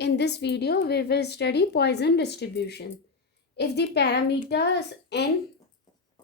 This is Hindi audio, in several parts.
In this video, we will study Poisson distribution. If the parameters n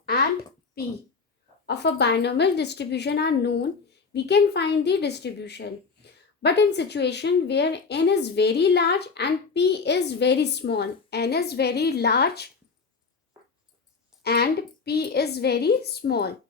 and p of a binomial distribution are known, we can find the distribution. But in situation where n is very large and p is very small, n is very large and p is very small.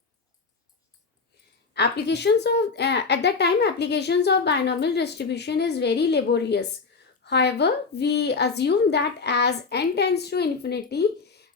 At that time, applications of binomial distribution is very laborious. However, we assume that as n tends to infinity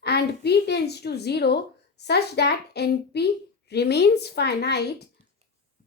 and p tends to 0, such that np remains finite,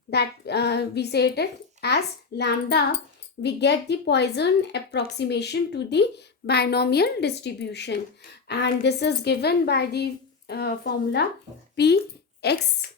that we say it as lambda, we get the Poisson approximation to the binomial distribution, and this is given by the formula px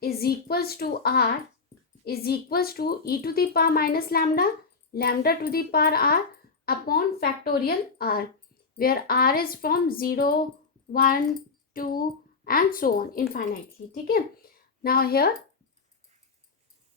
is equals to r is equals to e to the power minus lambda, lambda to the power r upon factorial r, where r is from 0, 1, 2 and so on infinitely. Okay. Now here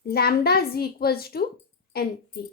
lambda is equals to np.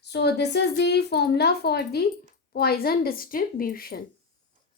So this is the formula for the Poisson distribution.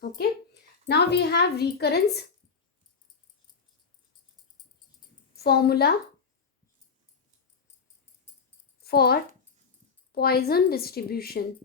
Okay. Now we have recurrence formula for Poisson distribution.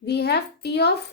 We have p of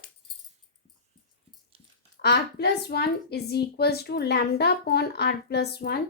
r plus 1 is equals to lambda upon r plus 1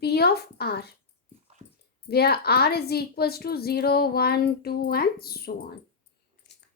p of r, where r is equals to 0, 1, 2 and so on.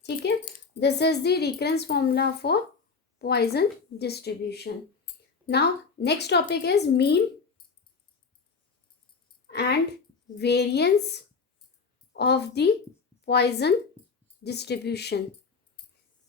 Okay. This is the recurrence formula for Poisson distribution. Now next topic is mean and variance of the Poisson distribution.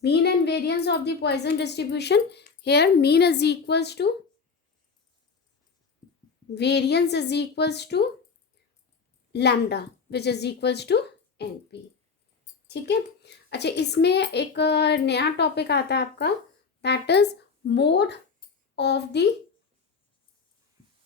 Mean and variance of the Poisson distribution. Here mean is equals to variance is equals to lambda, which is equals to np. ठीक है. अच्छा, इसमें एक नया टॉपिक आता है आपका, that is mode of the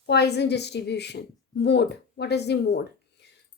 Poisson distribution. Mode. What is the mode?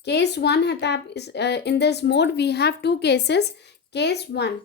Case 1 है, in this mode we have two cases. Case 1,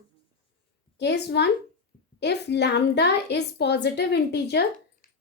if lambda is positive integer,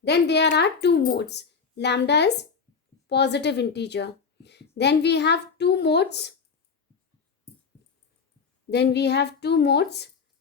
then there are two modes. Lambda is positive integer. Then we have two modes.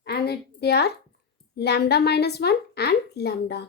And they are lambda minus 1 and lambda.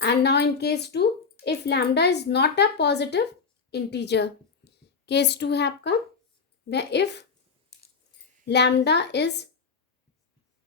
And now in case 2, if lambda is not a positive integer, case 2 है आपका, where if lambda is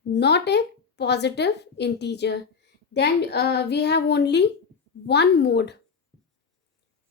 not a positive integer, then we have only one mode,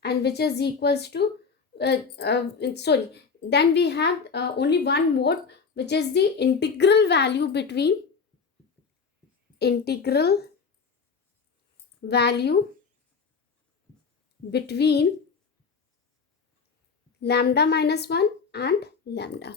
and which is equals to then we have only one mode, which is the integral value between lambda minus 1 and lambda.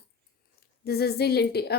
This is the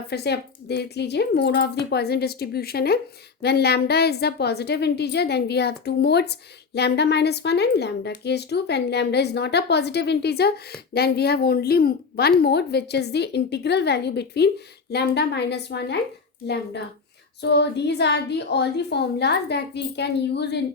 फिर से आप देख लीजिए, mode of the Poisson distribution है when lambda is the positive integer, then we have two modes, lambda minus 1 and lambda. Case 2, when lambda is not a positive integer, then we have only one mode, which is the integral value between lambda minus 1 and lambda. So these are all the formulas that we can use in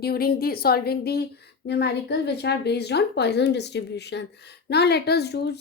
during the solving the numerical, which are based on Poisson distribution. Now let us do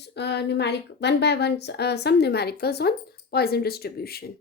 one by one some numericals on Poisson distribution.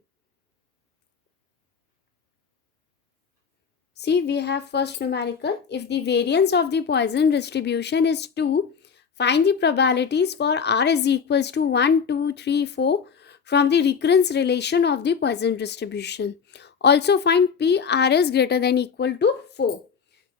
See, we have first numerical. If the variance of the Poisson distribution is 2, find the probabilities for r is equals to 1, 2, 3, 4 from the recurrence relation of the Poisson distribution. Also find p r is greater than equal to 4.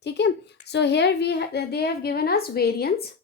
ठीक है. So here they have given us variance,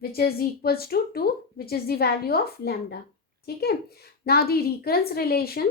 which is equals to 2, which is the value of lambda. ठीक है. Now the recurrence relation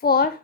for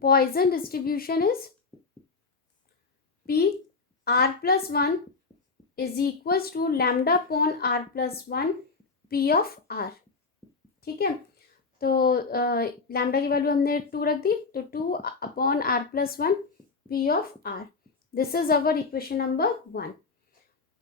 Poisson distribution is p r plus 1 is equals to lambda upon r plus 1 p of r. ठीक है. तो लैम्डा की वैल्यू हमने 2 रख दी, तो 2 upon r plus 1 p of r. This is our equation number 1.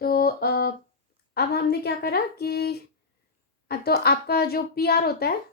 तो अब हमने क्या करा कि तो आपका जो पी आर होता है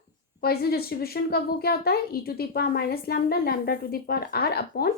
पॉइजन डिस्ट्रीब्यूशन का, वो क्या होता है ई to the power minus lambda, lambda to the power are upon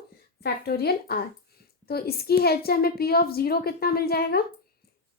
factorial are. तो इसकी हेल्प से हमें पी ऑफ जीरो कितना मिल जाएगा,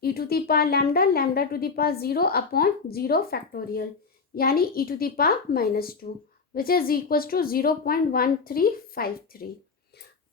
E to the power lambda, lambda to the power zero upon zero factorial, यानी E to the power -2 which is equal to 0.1353.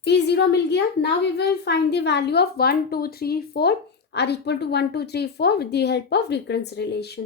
P zero मिल गया. Now we will find the value of 1 2 3 4 are equal to 1 2 3 4 with the help of recurrence relation.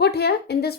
Put here in this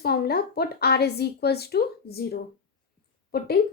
formula put r is equals to 0. Putting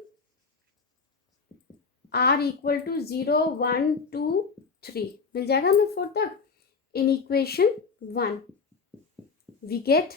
r equal to 0 1 2 3 मिल जाएगा हमें 4 तक. in equation 1 we get,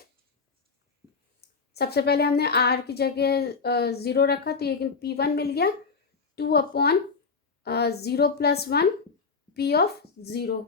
सबसे पहले हमने r की जगह 0 रखा तो ये p1 मिल गया. 2 upon 0 plus 1 p of 0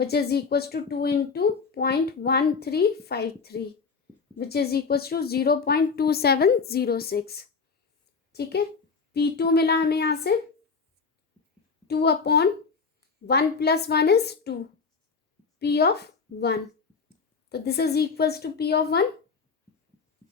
which is equals to 2 into 0.1353 which is equals to 0.2706. ठीक है. p2 मिला हमें यहाँ से 2 upon 1 plus 1 is 2 p of 1. तो this is equals to p of 1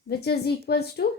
which is equals to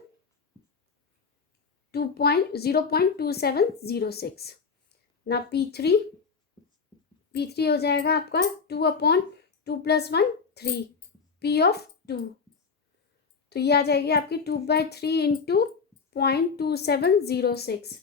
0.2706. now p3 हो जाएगा आपका 2 अपॉन 2 plus 1 3 p of 2. तो ये आ जाएगी आपकी 2/3 into 0.2706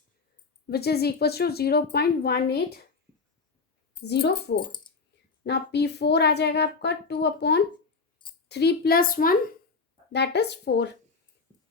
which is equal to 0.1804. ना p4 आ जाएगा आपका 2 upon 3 plus 1 that is 4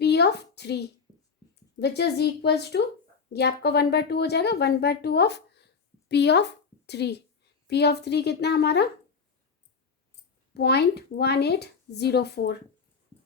p of 3 which is equals to, ये आपका 1/2 हो जाएगा 1/2 of p of 3. p of 3 कितना हमारा 0.1804.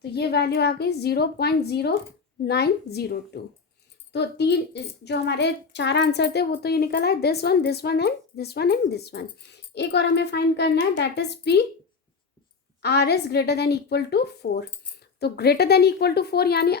तो ये वैल्यू आ गई 0.0902. तो तीन जो हमारे 4 आंसर थे वो तो ये निकला है this one and this one. एक और हमें फाइंड करना है that is p r is greater than equal to 4. तो ग्रेटर देन इक्वल टू 4 यानी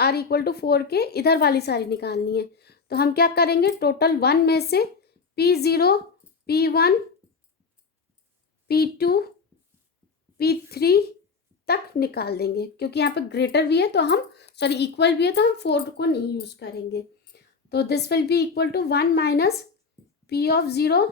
r इक्वल टू 4 के इधर वाली सारी निकालनी है. तो हम क्या करेंगे, टोटल 1 में से p0 p1 p2 p3 तक निकाल देंगे, क्योंकि यहाँ पे ग्रेटर भी है तो हम इक्वल भी है तो हम 4 को नहीं यूज करेंगे. तो this will be equal to 1 minus p of 0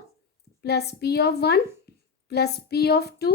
plus p of 1 plus p of 2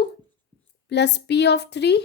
plus p of 3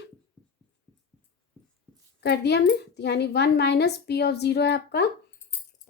कर दिया हमने. यानी 1 माइनस p of 0 है आपका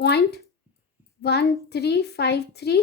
0.1353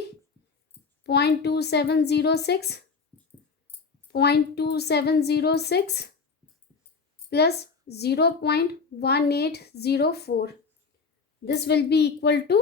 0.2706 0.2706 plus 0.1804. This will be equal to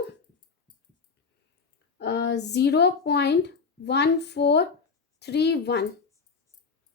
0.1431.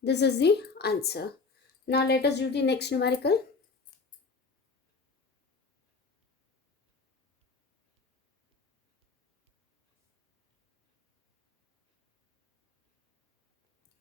This is the answer. Now let us do the next numerical.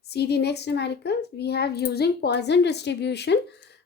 See the next numerical. We have using Poisson distribution.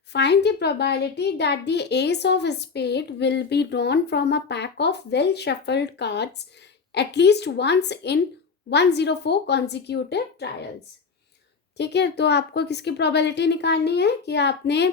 Find the probability that the ace of spade will be drawn from a pack of well shuffled cards at least once in 104 consecutive trials. ठीक है. तो आपको किसकी probability निकालनी है कि आपने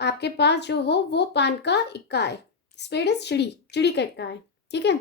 आपके पास जो हो वो पान का इक्का है. स्पेड है चिड़ी का इक्का है. ठीक है.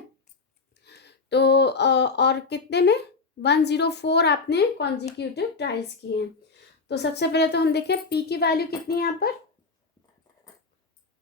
तो और कितने में 104 आपने कॉन्जिक्यूटिव ट्रायल्स किए हैं. तो सबसे पहले तो हम देखें p की वैल्यू कितनी है यहाँ पर,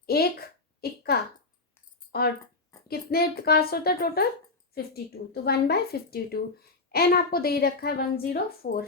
एक इक्का और कितने कार्ड्स होता है टोटल 52. तो 1/52. n आपको दे रखा है 104.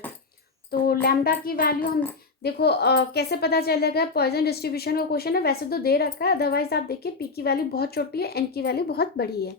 तो लैम्डा की वैल्यू हम देखो कैसे पता चलेगा, पॉइजन डिस्ट्रीब्यूशन का क्वेश्चन है, वैसे तो दे रखा है, अदरवाइज आप देखिए p की वैल्यू बहुत छोटी है, n की वैल्यू बहुत बड़ी है,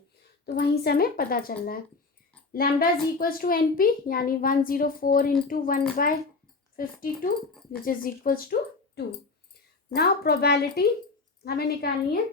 तो वहीं से हमें पता चल रहा है. Lambda is equals to np यानी 104 into 1/52 which is equals to 2. Now probability हमें निकालनी है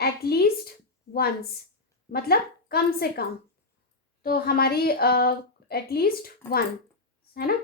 एटलीस्ट वंस, मतलब कम से कम. तो हमारी एटलीस्ट 1 है ना.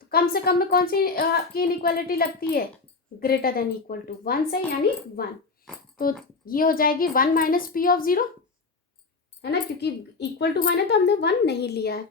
तो कम से कम में कौन सी की इनइक्वालिटी लगती है, ग्रेटर देन इक्वल टू 1 से, यानी 1. तो ये हो जाएगी 1 माइनस पी ऑफ 0, है ना, क्योंकि इक्वल टू 1 है तो हमने 1 नहीं लिया है।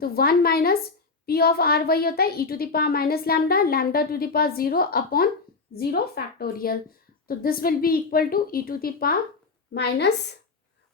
तो 1 माइनस पी ऑफ आर वही होता है ई to the power minus lambda, lambda to the power 0 upon 0 factorial. तो this will be equal to e to the power minus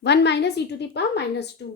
1 minus e to the power minus 2।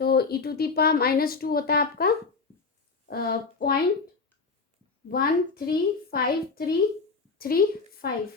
तो e to the power minus 2 होता है आपका 0.135335।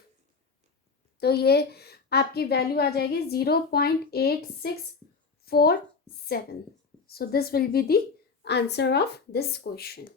तो ये आपकी वैल्यू आ जाएगी 0.8647। So this will be the answer of this question.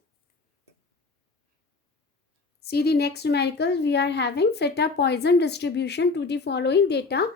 See the next numerical. We are having fit a Poisson distribution to the following data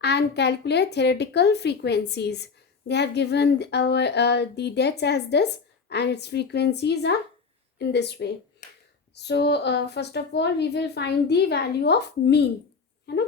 and calculate theoretical frequencies. They have given our the dates as this and its frequencies are in this way. So first of all we will find the value of mean, है ना.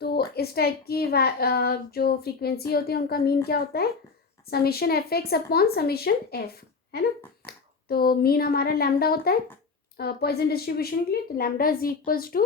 तो इस टाइप की जो फ्रीक्वेंसी होती है उनका मीन क्या होता है, summation F x upon summation F, है ना. तो मीन हमारा लैम्डा होता है पॉइजन डिस्ट्रीब्यूशन के लिए. तो lambda is equals to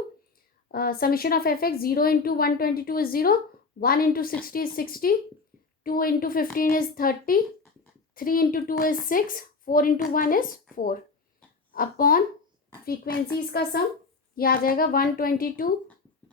summation of f x 0 into 122 is 0, 1 into 60 is 60, 2 into 15 is 30, 3 into 2 is 6, 4 into 1 is 4 upon frequencies का सम ये आ जाएगा 122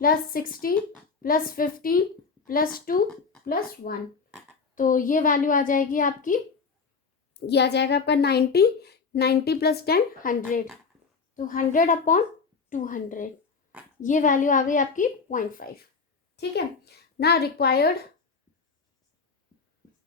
प्लस 60 प्लस 15 प्लस 2 प्लस 1. तो ये वैल्यू आ जाएगी आपकी, ये आ जाएगा आपका 90, 90 प्लस 10 100. तो 100 अपॉन 200 ये वैल्यू आ गई आपकी 0.5. ठीक है ना. रिक्वायर्ड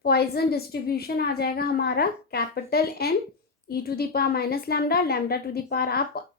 पॉइजन डिस्ट्रीब्यूशन आ जाएगा हमारा capital N e to the power minus lambda, lambda to the power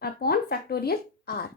upon factorial are.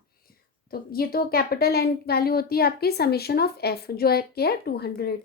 तो ये तो कैपिटल एन वैल्यू होती है आपकी समीशन ऑफ एफ जो है क्या है 200.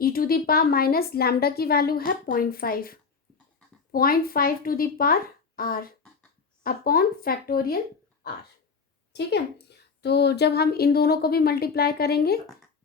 E to the power minus lambda की वैल्यू है 0.5, 0.5 to the power are upon factorial R. ठीक है. तो जब हम इन दोनों को भी मल्टीप्लाई करेंगे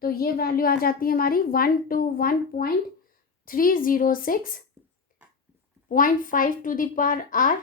तो ये वैल्यू आ जाती है हमारी 121.306 0.5 to the power are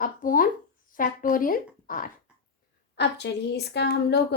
upon factorial r. अब चलिए इसका हम लोग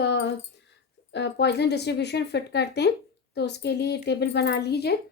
पॉइजन डिस्ट्रीब्यूशन फिट करते हैं. तो उसके लिए टेबल बना लीजिए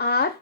r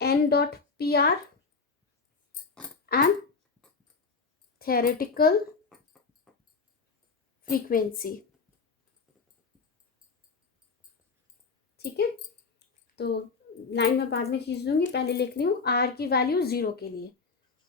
N dot p r and theoretical frequency. ठीक है. तो लाइन में बाद में खींच दूंगी, पहले लिख रही हूँ आर की वैल्यू 0 के लिए,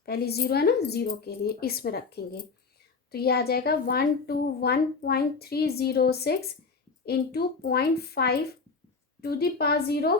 पहले 0 है ना, 0 के लिए इसमें रखेंगे. तो ये आ जाएगा 121.306 into 0.5 to the power 0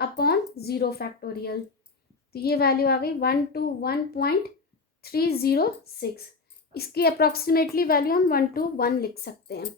upon 0 factorial. तो ये वैल्यू आ गई 121.306. इसकी अप्रॉक्सीमेटली वैल्यू हम 121 लिख सकते हैं.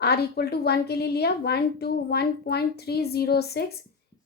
आर इक्वल टू 1 के लिए लिया 121.306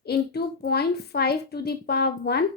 into 0.5 to the power 1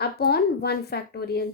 upon 1 factorial.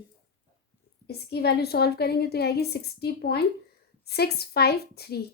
इसकी वैल्यू सॉल्व करेंगे तो आएगी 60.653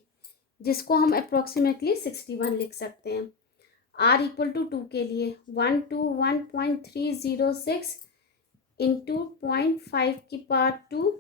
जिसको हम अप्रॉक्सीमेटली 61 लिख सकते हैं. आर इक्वल टू 2 के लिए 121.306 इंटू 0.5 की पावर 2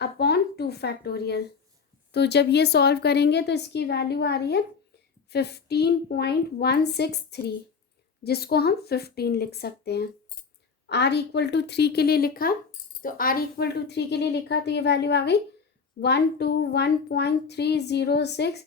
अपॉन 2 फैक्टोरियल. तो जब ये सॉल्व करेंगे तो इसकी वैल्यू आ रही है 15.163 जिसको हम 15 लिख सकते हैं. आर इक्वल टू 3 के लिए लिखा तो आर इक्वल टू 3 के लिए लिखा तो ये वैल्यू आ गई 121.306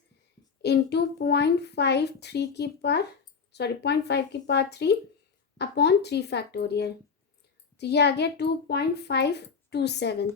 इंटू 0.53 की पावर 0.5 की पावर 3 अपॉन 3 फैक्टोरियल. तो ये आ गया 2.527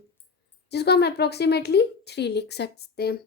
जिसको हम अप्रोक्सीमेटली 3 लिख सकते हैं.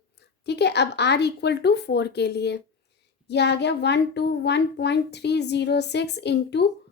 ठीक है. अब r इक्वल टू 4 के लिए ये आ गया 121.306 इंटू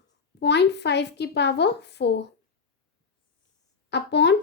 0.5 की पावर 4 अपॉन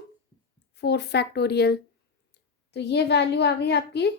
4 फैक्टोरियल. तो ये वैल्यू आ गई आपकी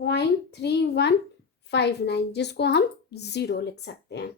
0.3159 जिसको हम 0 लिख सकते हैं.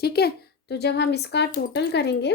ठीक है. तो जब हम इसका टोटल करेंगे,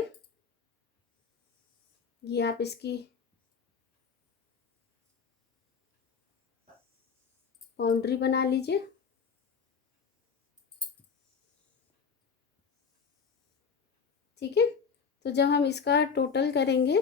ये आप इसकी बाउंड्री बना लीजिए. ठीक है. तो जब हम इसका टोटल करेंगे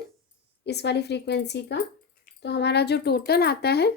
इस वाली फ्रीक्वेंसी का तो हमारा जो टोटल आता है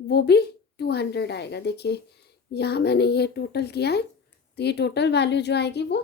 वो भी 200 आएगा। देखिए यहाँ मैंने ये टोटल किया है, तो ये टोटल वैल्यू जो आएगी वो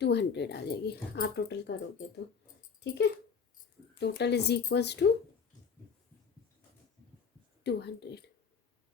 200 आ जाएगी आप टोटल करोगे तो। ठीक है, टोटल इज इक्वल्स टू 200।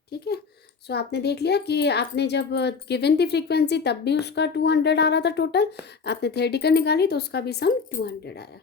ठीक है, सो आपने देख लिया कि आपने जब गिवन थी फ्रीक्वेंसी तब भी उसका 200 आ रहा था टोटल, आपने थ्योरेटिकल निकाली तो उसका भी सम 200 आया।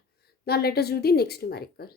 Now let us do the next numerical.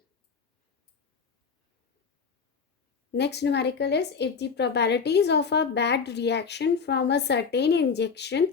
Next numerical is, if the probabilities of a bad reaction from a certain injection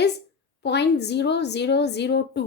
is 0.0002,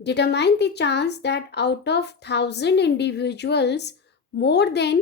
determine the chance that out of 1000 individuals, more than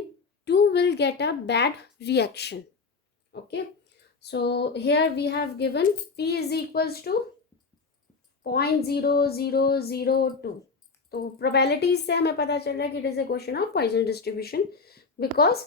2 will get a bad reaction. Okay, so here we have given P is equals to 0.0002. तो probabilities से हमें पता चल रहा है कि it is a question of Poisson distribution because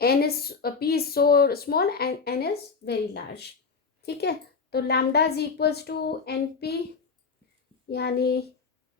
n is p is so small and n is very large. ठीक है, तो lambda is equals to np यानी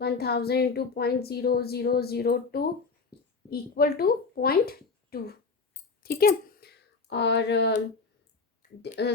1000 into 0.0002 equal to 0.2. ठीक है, और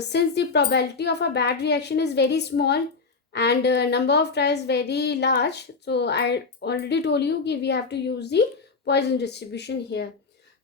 since the probability of a bad reaction is very small and number of tries very large, so I already told you कि we have to use the Poisson distribution here.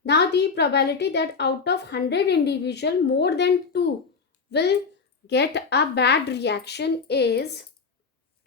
Now the probability that out of 100 individual more than 2 will get a bad reaction is,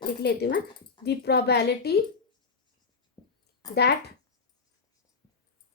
लिख लेती हूँ मैं, the probability that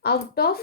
out of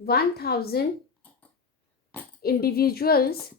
1000 individuals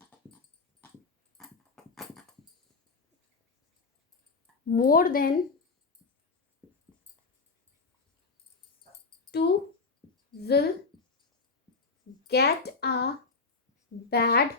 more than 2 will get a bad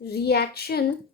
reaction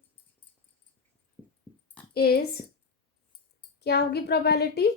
is, क्या होगी probability?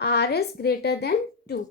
R is greater than 2,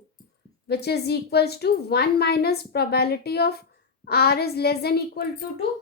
which is equals to 1 minus probability of R is less than equal to 2.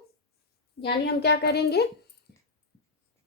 यानी हम क्या करेंगे,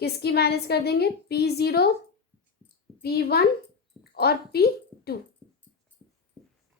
किसकी माइनस कर देंगे, P0, P1 और P2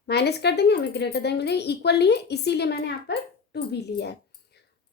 माइनस कर देंगे, हमें ग्रेटर देन मिलेगी, इक्वल नहीं है इसीलिए मैंने यहाँ पर 2 भी लिया है।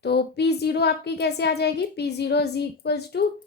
तो P0 आपकी कैसे आ जाएगी, P0 is equals to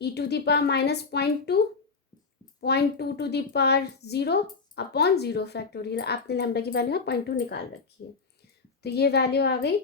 e to the power minus 0.2 to the power 0 upon 0 factorial. आपने लैम्डा की वैल्यू में 0.2 निकाल रखी है, तो ये वैल्यू आ गई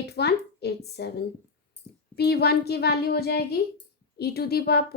8187। P1 की वैल्यू हो जाएगी e टू द पावर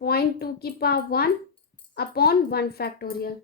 0.2 की power 1 upon 1 factorial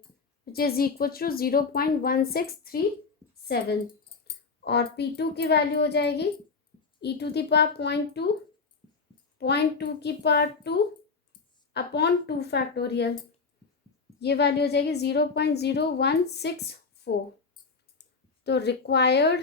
which is equal to 0.1637। और P2 की वैल्यू हो जाएगी e टू द पावर 0.2 की पावर 2 अपॉन 2 फैक्टोरियल, ये वैल्यू हो जाएगी 0.0164। तो रिक्वायर्ड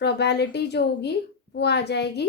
प्रोबेबिलिटी जो होगी वो आ जाएगी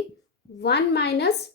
1 माइनस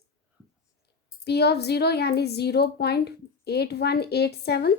P ऑफ 0 यानी 0.8187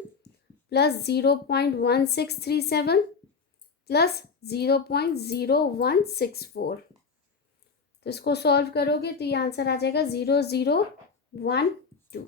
प्लस 0.1637 प्लस 0.0164। तो इसको सॉल्व करोगे तो ये आंसर आ जाएगा 0012।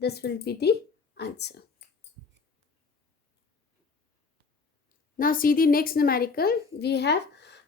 This will be the answer. Now see the next numerical. We have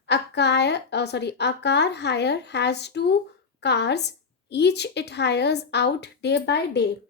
a car hire has 2 cars, each it hires out day by day.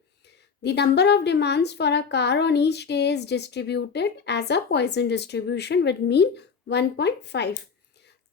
The number of demands for a car on each day is distributed as a Poisson distribution with mean 1.5.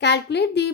Calculate the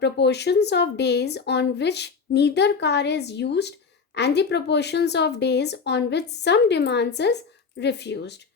proportions of days on which neither car is used and the proportions of days on which some demands is refused.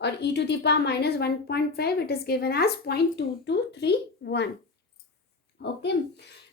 Or e to the power minus 1.5, it is given as 0.2231. Okay.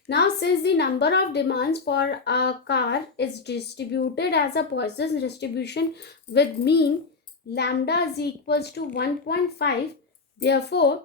Now since the number of demands for a car is distributed as a Poisson distribution with mean lambda is equals to 1.5, therefore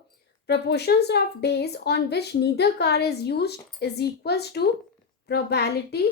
proportions of days on which neither car is used is equals to probability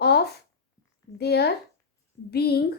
of there being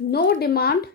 no demand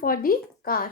for the car.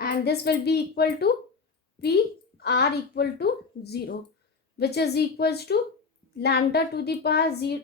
and this will be equal to P r equal to 0, which is equals to lambda to the power 0,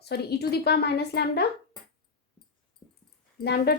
sorry, e to the power minus lambda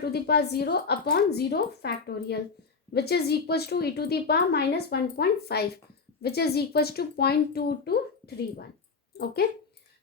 to the power 0 upon 0 factorial, which is equals to e to the power minus 1.5, which is equals to 0.2231. Okay.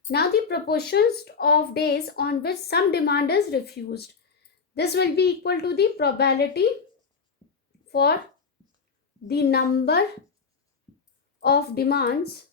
Now the proportions of days on which some demand is refused. This will be equal to the probability for the number of demands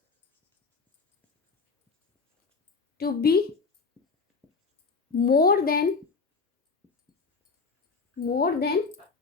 to be more than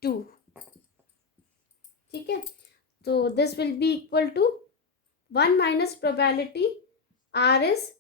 2. ठीक है, तो this will be equal to 1 minus probability r is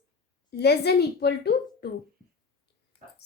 less than equal to 2.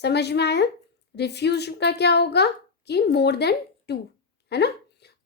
समझ में आया? रिफ्यूज का क्या होगा कि मोर देन 2, है ना?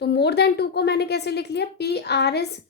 तो मोर देन 2 को मैंने कैसे लिख लिया? P R is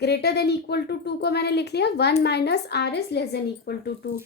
greater than equal to 2 को मैंने लिख लिया 1 minus R is less than equal to 2.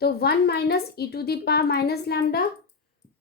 तो 1 minus e to the power minus lambda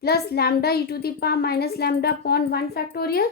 plus lambda e to the power minus lambda upon 1 factorial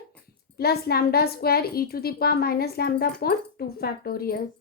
plus lambda square e to the power minus lambda upon 2 factorial.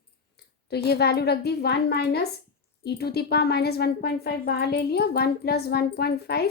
तो ये वैल्यू रख दी 1 minus e to the power minus 1.5 बाहर ले लिया 1 प्लस 1.5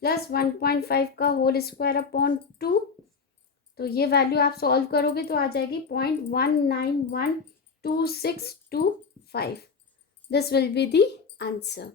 प्लस 1.5 का होल स्क्वायर अपॉन 2. तो ये वैल्यू आप सॉल्व करोगे तो आ जाएगी 0.191262 this will be the answer.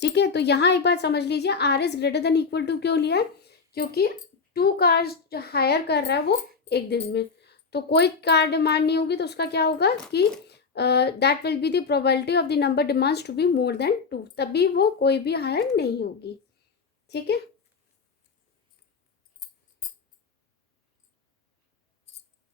ठीक है, तो यहाँ एक बात समझ लीजिए, R is greater than equal to क्यों लिया है? क्योंकि 2 कार्स जो हायर कर रहा है वो एक दिन में, तो कोई कार डिमांड नहीं होगी, तो उसका क्या होगा कि that will be the probability of the number demands to be more than 2, तभी वो कोई भी हायर नहीं होगी. ठीक है.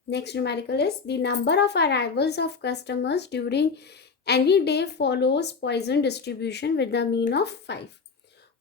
Next numerical is the number of arrivals of customers during any day follows Poisson distribution with the mean of 5.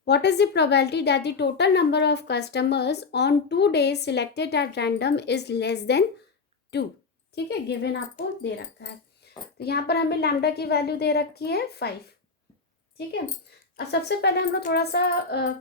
What is the probability that the total number of customers on 2 days selected at random is less than 2? ठीक है, गिवन आपको दे रखा है, तो यहाँ पर हमें लैम्डा की वैल्यू दे रखी है 5. ठीक है, अब सबसे पहले हम लोग थोड़ा सा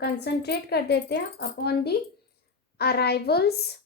कंसंट्रेट कर देते हैं upon the arrivals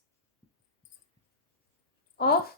of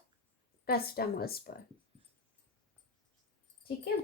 customers पर. ठीक है,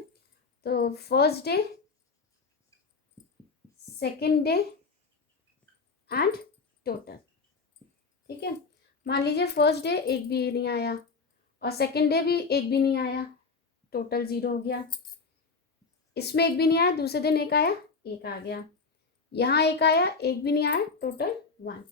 तो first day, second day and total. ठीक है, मान लीजिए फर्स्ट डे एक भी नहीं आया और सेकेंड डे भी एक भी नहीं आया, टोटल 0 हो गया. इसमें एक भी नहीं आया, दूसरे दिन एक आया, एक आ गया. यहाँ एक आया, एक भी नहीं आया, टोटल 1.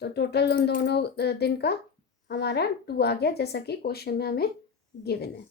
तो टोटल उन दोनों दिन का हमारा 2 आ गया, जैसा कि क्वेश्चन में हमें गिवन है.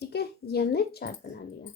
ठीक है, ये हमने चार्ट बना लिया.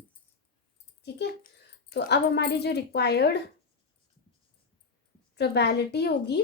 ठीक है, तो अब हमारी जो रिक्वायर्ड प्रोबेबिलिटी होगी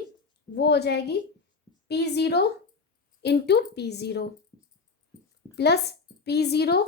वो हो जाएगी P0 into P0 plus P0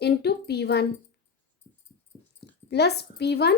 into P1 plus P1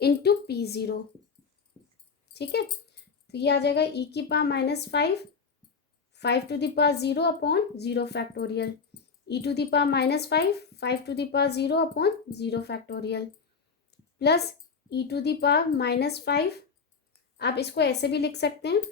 into P0. ठीक है, तो ये आ जाएगा e की power minus 5 to the power 0 upon 0 factorial, e to the power minus 5 to the power 0 upon 0 factorial plus e to the power minus 5. आप इसको ऐसे भी लिख सकते हैं,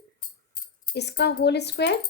इसका होल स्क्वायर,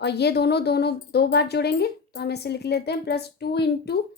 और ये दोनों दो बार जोड़ेंगे तो हम ऐसे लिख लेते हैं plus 2 into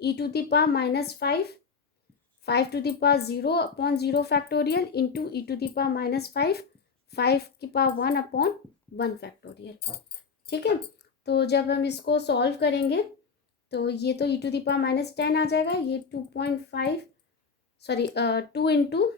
e to the power minus 5 to the power 0 upon 0 factorial into e to the power minus 5 की पावर 1 अपॉन 1 फैक्टोरियल. ठीक है, तो जब हम इसको सॉल्व करेंगे तो ये तो e to the power minus 10 आ जाएगा, ये 2 into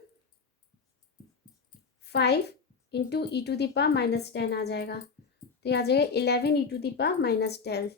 5 into e to the power minus 10 आ जाएगा, तो ये आ जाएगा 11 e to the power minus 12.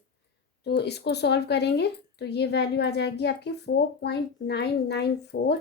तो इसको सॉल्व करेंगे तो ये वैल्यू आ जाएगी आपकी 4.994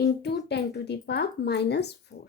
into 10 to the power minus 4.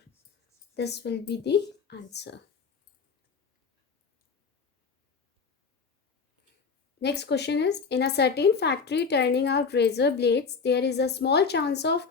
This will be the answer. Next question is, in a certain factory turning out razor blades, there is a small chance of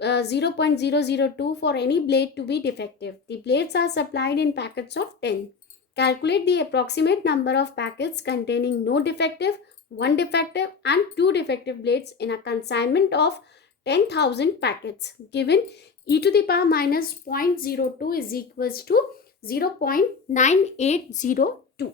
0.002 for any blade to be defective. The blades are supplied in packets of 10. Calculate the approximate number of packets containing no defective, 1 defective and 2 defective blades in a consignment of 10,000 packets given e to the power minus 0.02 is equals to 0.9802.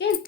Okay,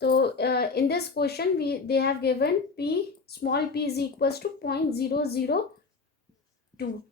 so in this question they have given p, small p is equals to 0.002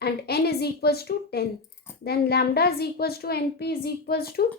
and n is equals to 10, then lambda is equals to np is equals to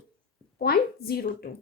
0.02.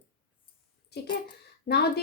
ठीक है, now the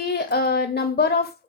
number of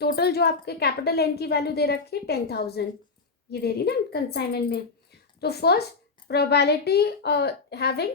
total जो आपके कैपिटल एन की वैल्यू दे रखी है 10,000, ये दे रही ना कंसाइनमेंट में. तो first probability having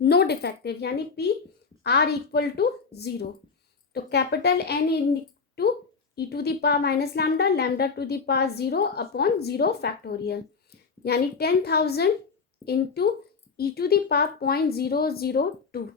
no defective यानी पी आर इक्वल टू 0. तो capital N into e to the power minus lambda, lambda to the power 0 upon 0 factorial, यानी 10,000 into e to the power 0.002,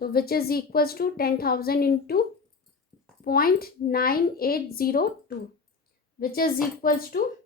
तो which is equals to 10,000 into 0.9802 which is equals to,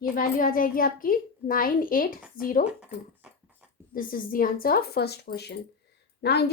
ये वैल्यू आ जाएगी आपकी 9802. This is the answer of first question. Now in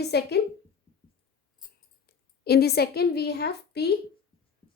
the second we have p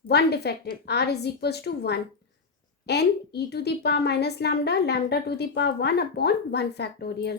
1 defective, r is equals to 1, n e to the power minus lambda, lambda to the power 1 upon 1 factorial.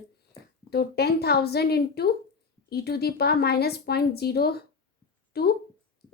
तो 10,000 into e to the power minus 0.02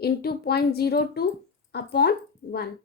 into 0.02 upon 1.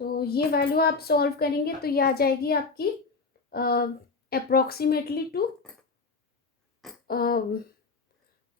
तो ये वैल्यू आप सॉल्व करेंगे तो ये आ जाएगी आपकी अप्रोक्सीमेटली टू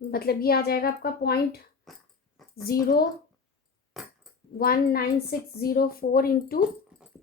मतलब ये आ जाएगा आपका 0.019604 इंटू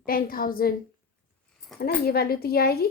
10,000, है ना. ये वैल्यू तो ये आएगी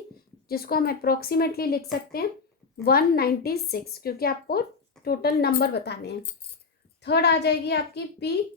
जिसको हम अप्रोक्सीमेटली लिख सकते हैं 196, क्योंकि आपको टोटल नंबर बताने हैं. थर्ड आ जाएगी आपकी p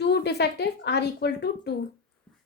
2 defective, r equal to 2,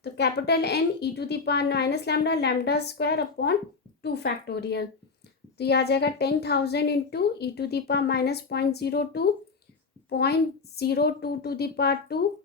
तो capital n e to the power minus lambda, lambda square upon 2 factorial. तो ये आ जाएगा 10,000 into e to the power minus 0.02 to the power 2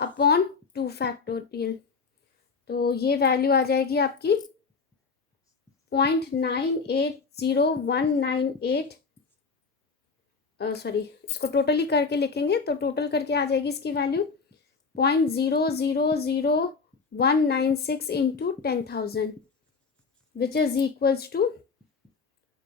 upon 2 factorial. तो ये वैल्यू आ जाएगी आपकी 0.980198, सॉरी इसको टोटली करके लिखेंगे तो टोटल करके आ जाएगी इसकी value 0.000196 into 10,000 which is equals to,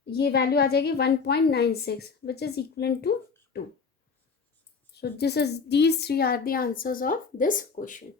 ये वैल्यू आ जाएगी 1.96 which is equal to 2. So this is, these three are the answers of this question.